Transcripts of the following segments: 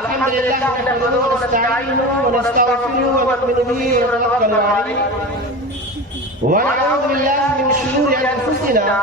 الحمد لله نحمده ونستعينه ونستغفره ونؤمن به ونتوكل عليه ونعوذ بالله من شرور انفسنا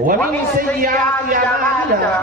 ومن سيئات اعمالنا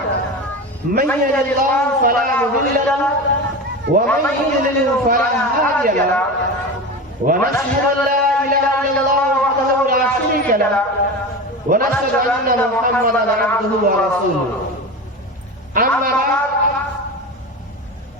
من يهد الله فلا مضل له ومن يضلل فلا هادي له ونشهد ان لا اله الا الله وحده لا شريك له ونشهد ان محمدا عبده ورسوله اما بعد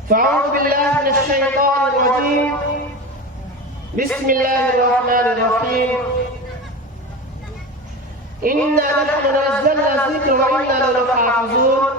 فأعوذ بالله من الشيطان الرجيم بسم الله الرحمن الرحيم إنا نحن نزلنا الذكر وإنا له لحافظون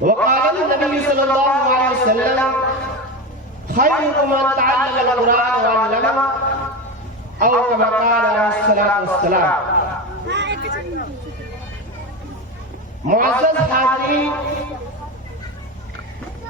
وقال النبي صلى الله عليه وسلم خيركم من تعلم القرآن وعلمه أو كما قال عليه الصلاة والسلام. معزز حاضرین،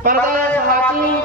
پردہ خواتین،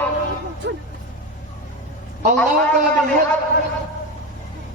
اللہ کا بہت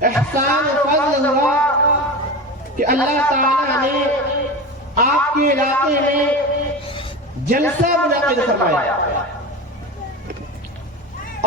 احسان و فضل ہوا کہ اللہ تعالیٰ نے آپ کے علاقے میں جلسہ منعقد فرمایا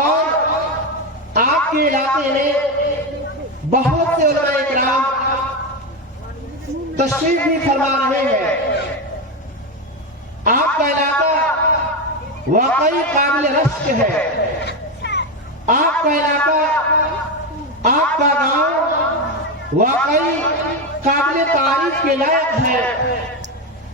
اور آپ کے علاقے میں بہت سے علماء اکرام تشریف بھی فرما رہے ہیں. آپ کا علاقہ واقعی قابل رشک ہے. آپ کا علاقہ، آپ کا گاؤں واقعی قابل تعریف کے لائق ہے.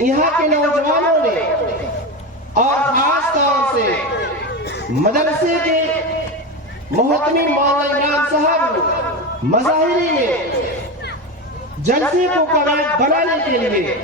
یہاں کے نوجوانوں نے اور خاص طور سے مدرسے کے محتمم مولانا عمران صاحب مظاہری نے جلسے کو کامیاب بنانے کے لیے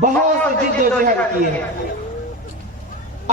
بہت سے جد و جہد کیے ہیں.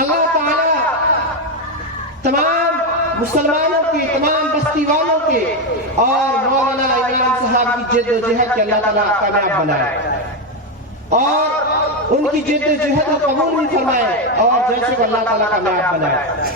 اللہ تعالیٰ تمام مسلمانوں کے، تمام بستی والوں کے اور مولانا عمران صاحب کی جد و جہد کے اللہ تعالیٰ کامیاب بنائے اور ان کی جد و جہد کو قبول بھی فرمائے اور جیسے کو اللہ تعالیٰ کامیاب بنائے.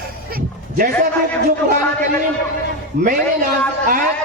جیسا کہ جو قرآن کریم میں نے آیت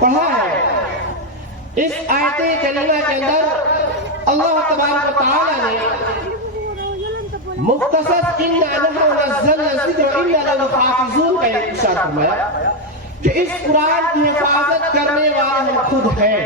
پڑھا ہے، اس آیت کریمہ کے اندر اللہ تبارک و تعالیٰ نے مختصر اِنَّا نَحْنُ نَزَّلْنَا الذِّكْرَ وَإِنَّا لَهُ لَحَافِظُونَ کا ارشاد فرمایا کہ اس قرآن کی حفاظت کرنے والے ہم خود ہیں.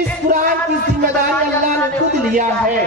اس قرآن کی ذمہ داری اللہ نے خود لیا ہے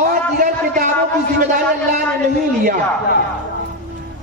اور دیگر کتابوں کی ذمہ داری اللہ نے نہیں لیا.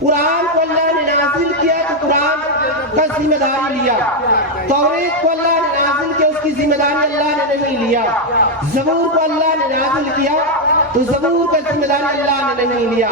قرآن کو اللہ نے نازل کیا تو قرآن کا ذمہ داری لیا. توریت کو اللہ نے نازل کیا، اس کی ذمہ داری اللہ نے نہیں لیا. زبور کو اللہ نے نازل کیا تو زبور کا ذمہ داری اللہ نے نہیں لیا.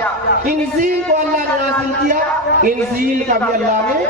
انجیل کو اللہ نے نازل کیا، انجیل کا بھی اللہ نے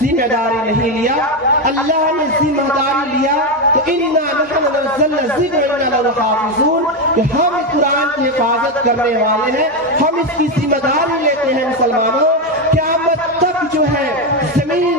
ذمہ داری نہیں لیا. اللہ نے ذمہ داری لیا تو اِنَّا نَحْنُ نَزَّلْنَا الذِّكْرَ وَإِنَّا لَهُ لَحَافِظُونَ کہ ہم اس قرآن کی حفاظت کرنے والے ہیں، ہم اس کی ذمہ داری لیتے ہیں. مسلمانوں، قیامت تک جو ہے زمین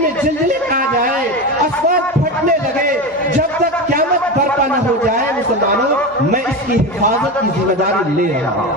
میں زلزلے آ جائے، آسمان پھٹنے لگے، جب تک قیامت برپا نہ ہو جائے مسلمانوں میں اس کی حفاظت کی ذمہ داری لے رہا ہوں.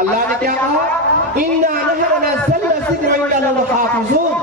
اللہ نے کیا کہا؟ اِنَّا نَحْنُ نَزَّلْنَا الذِّكْرَ وَإِنَّا لَهُ لَحَافِظُونَ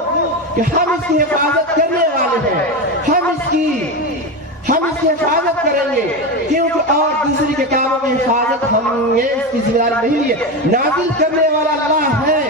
کہ ہم اس کی حفاظت کرنے والے ہیں، ہم اس کی حفاظت کریں گے کیونکہ اور دوسری کتابوں کی حفاظت ہم نے اس کی ذمہ داری نہیں لی ہے. نازل کرنے والا اللہ ہے،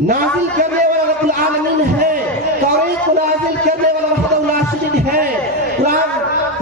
نازل کرنے والا رب العالمین ہے. توریت کو نازل کرنے والا وحدہ لا شریک ہے. قرآن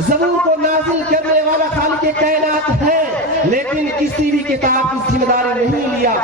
زبور کو نازل کرنے والا خالق کائنات ہے. لیکن کسی بھی کتاب کی ذمہ داری نہیں لیا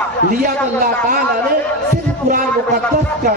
تو اللہ تعالیٰ نے صرف قرآن مقدس کا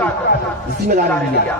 ذمہ داری لیا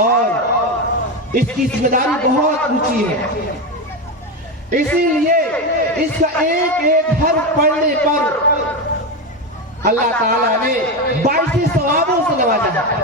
اور اس کی ذمہ داری بہت اونچی ہے. اسی لیے اس کا ایک ایک حرف پڑھنے پر اللہ تعالیٰ نے 22 ثوابوں سے نوازا ہے.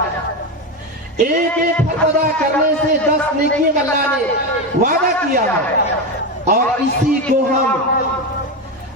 ایک ایک حرف ادا کرنے سے 10 نیکیوں کا اللہ نے وعدہ کیا ہے. اور اسی کو ہم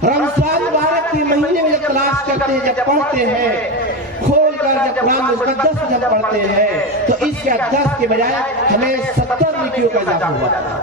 رمضان مبارک کے مہینے میں جب تلاش کرتے ہیں، جب پڑھتے ہیں، کھول کر جب قرآن مقدس جب پڑھتے ہیں تو اس کے 10 کے بجائے ہمیں 70 نیکیوں کا اضافہ ہوا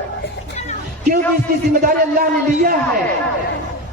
کیونکہ اس کی ذمہ داری اللہ نے لیا ہے.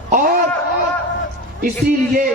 اور اسی لیے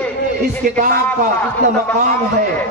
اس کتاب کا اتنا مقام ہے.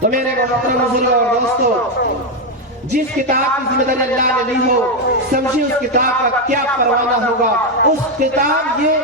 تو میرے محترم بزرگوں اور دوستوں، जिस किताब की जिम्मेदारी अल्लाह ने ली हो, समझिए उस किताब का क्या परवाना होगा। उस किताब ये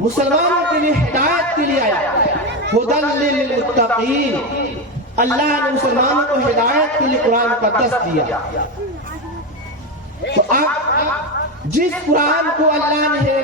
मुसलमानों के लिए हिदायत के लिए आया, हुदल लिल मुत्तकीन। अल्लाह ने मुसलमानों को हिदायत के लिए कुरान मुक़द्दस दिया। तो अब जिस कुरान को अल्लाह ने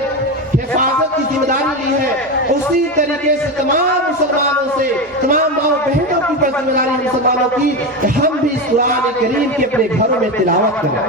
हिफाजत की जिम्मेदारी ली है, उसी तरीके से तमाम मुसलमानों से, तमाम माँ बहनों की जिम्मेदारी है मुसलमानों की कि हम भी इस कुरान करीम के अपने घरों में तिलावत करें।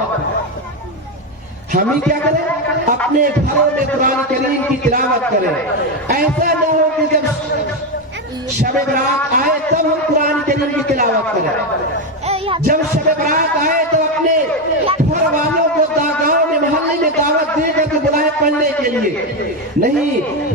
हम ही क्या करें? अपने घरों में कुरान करीम की तिलावत करें। ऐसा न हो कि जब शब बरात आए तब हम कुरान करीम की तिलावत करें, जब शब बरात आए तो अपने घर वालों को गाँव में मोहल्ले में दावत दे करके बुलाए पढ़ने के लिए नहीं,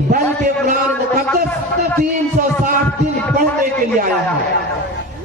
बल्कि कुरान मुक़द्दस 360 दिन पढ़ने के लिए आया है,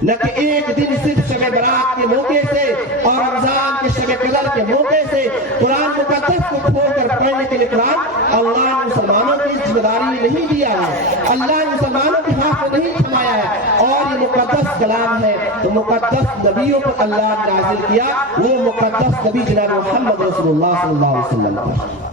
न कि एक दिन सिर्फ शब बरात के मौके से और रमजान के शब कदर के मौके से कुरान मुक़द्दस को खोलकर पढ़ने के लिए। कुरान अल्लाह ने मुसलमानों की जिम्मेदारी नहीं दिया है, अल्लाह ने मुसलमानों के हाथ में नहीं थमाया है, और ये मुक़द्दस कलाम है। तो मुक़द्दस नबियों को अल्लाह ने नाज़िल किया, वो मुक़द्दस नबी जनाब मोहम्मद रसूलुल्लाह सल्लल्लाहु अलैहि वसल्लम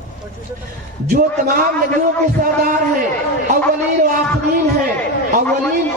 जो तमाम नबियों के सरदार हैं, अव्वलीन व आखिरीन हैं। अव्वलीन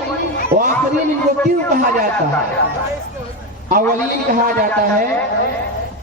व आखिरीन इनको क्यों कहा जाता है? अव्वलीन कहा जाता है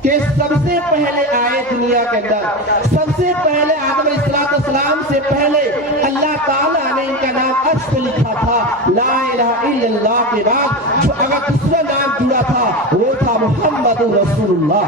कि सबसे पहले आए दुनिया के अंदर, सबसे पहले आदम अलैहिस्सलाम से पहले अल्लाह ताला ने इनका नाम अर्श पे लिखा था, ला इलाहा इल्लल्लाह के बाद जो अगर दूसरा नाम जुड़ा था वो था मुहम्मद रसूलुल्लाह।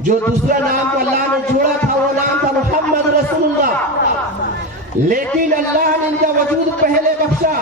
जो दूसरा नाम को अल्लाह ने जोड़ा था वो नाम था मुहम्मद रसूलुल्लाह। लेकिन अल्लाह ने इनका वजूद पहले बख्शा,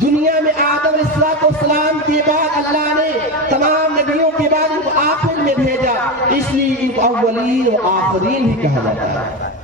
दुनिया में आदम अलैहिस्सलाम के बाद अल्लाह ने तमाम नबियों के बाद इनको आखिर में भेजा, इसलिए इनको अव्वलीन और आखिरीन ही कहा जाता है।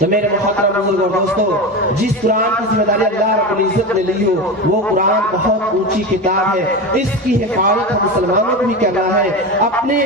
तो मेरे मुहतरम बुजुर्गों और दोस्तों, जिस कुरान की जिम्मेदारी अल्लाह रब्बुल इज्जत ने ली हो, वो कुरान बहुत ऊंची किताब है। इसकी हिफाजत हम मुसलमानों को भी करना है, अपने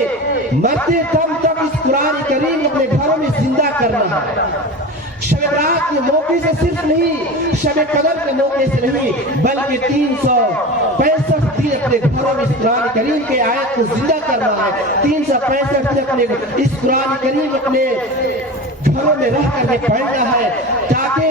मरते दम तक इस कुरान करीम अपने घरों में जिंदा करना है। शब बरात के मौके से सिर्फ नहीं, शब कदर के मौके से नहीं, बल्कि 365 दिन अपने घरों में इस कुरान करीम के आयत को जिंदा करना है। 365 दिन अपने इस कुरान करीम अपने घरों में रह करके पढ़ना है, ताकि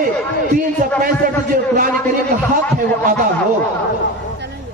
365 जो कुरान करीम का हक है वो अदा हो।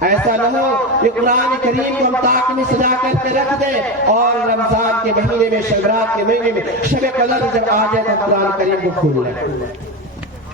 ऐसा न हो कि कुरान करीम को हम ताक में सजा करके रख दें और रमजान के महीने में, शब बरात के महीने में, शब कदर जब आ जाए तो कुरान करीम को खोल लें।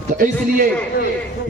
तो इसलिए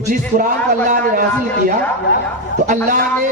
जिस कुरान को अल्लाह ने नाज़िल किया, तो अल्लाह ने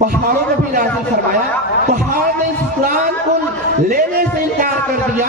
पहाड़ों में भी नाज़िल फरमाया। पहाड़ ने इस कुरान को लेने से इनकार कर दिया।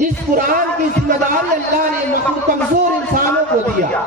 इस कुरान की जिम्मेदारी अल्लाह ने कमजोर इंसानों को दिया।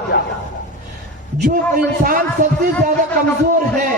जो इंसान सबसे ज्यादा कमजोर है,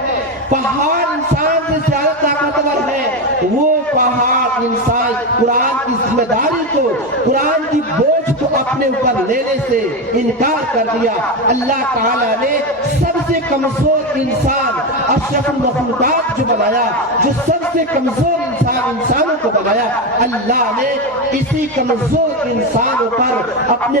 पहाड़ इंसान से ज्यादा ताकतवर है, वो पहाड़ इंसान कुरान की जिम्मेदारी को, कुरान की बोझ को अपने ऊपर लेने से इनकार कर दिया। अल्लाह ताला ने सबसे कमजोर इंसान अशरफुल मखलूकात जो बनाया, जो सबसे कमजोर इंसानों को बनाया, अल्लाह ने इसी कमजोर इंसानों पर अपने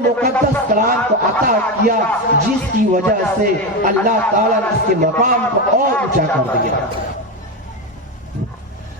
मुकद्दस कलाम को अता किया, जिसकी वजह से अल्लाह ताला ने इसके मकाम को और ऊंचा कर दिया।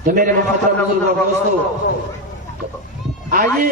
तो मेरे मुहतरम बुजुर्गों और दोस्तों, आइए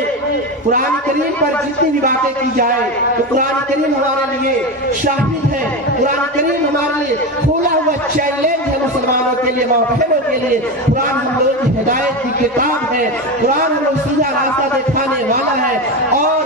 कुरान करीम पर जितनी भी बातें की जाए, तो कुरान करीम हमारे लिए शाहिद है। कुरान करीम हमारे लिए खोला हुआ चैलेंज है मुसलमानों के लिए, माँ बहनों के लिए। कुरान हम लोगों की हिदायत की किताब है। कुरान हम लोग सीधा रास्ता दिखाने वाला है। और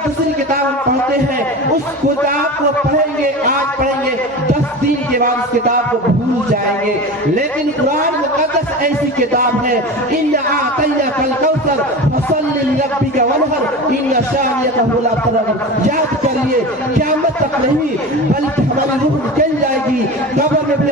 दूसरी किताब हम पढ़ते हैं, उस किताब को पढ़ेंगे, आज पढ़ेंगे, 10 दिन के बाद उस किताब को भूल जाएंगे। लेकिन कुरान मुक़द्दस ऐसी किताब है, इन्ना आतैनाकल कौसर फसल्लि लिरब्बिका वनहर इन्ना शानियका हुवल अबतर। याद करिए, क़यामत तक नहीं बल्कि हमारी रूह निकल जाएगी, कब्र में भी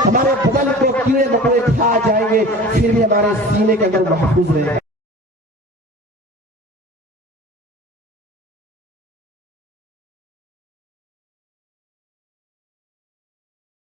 हमारे बदन को कीड़े मकोड़े खा जाएंगे, फिर भी हमारे सीने के अंदर महफूज रहेंगे।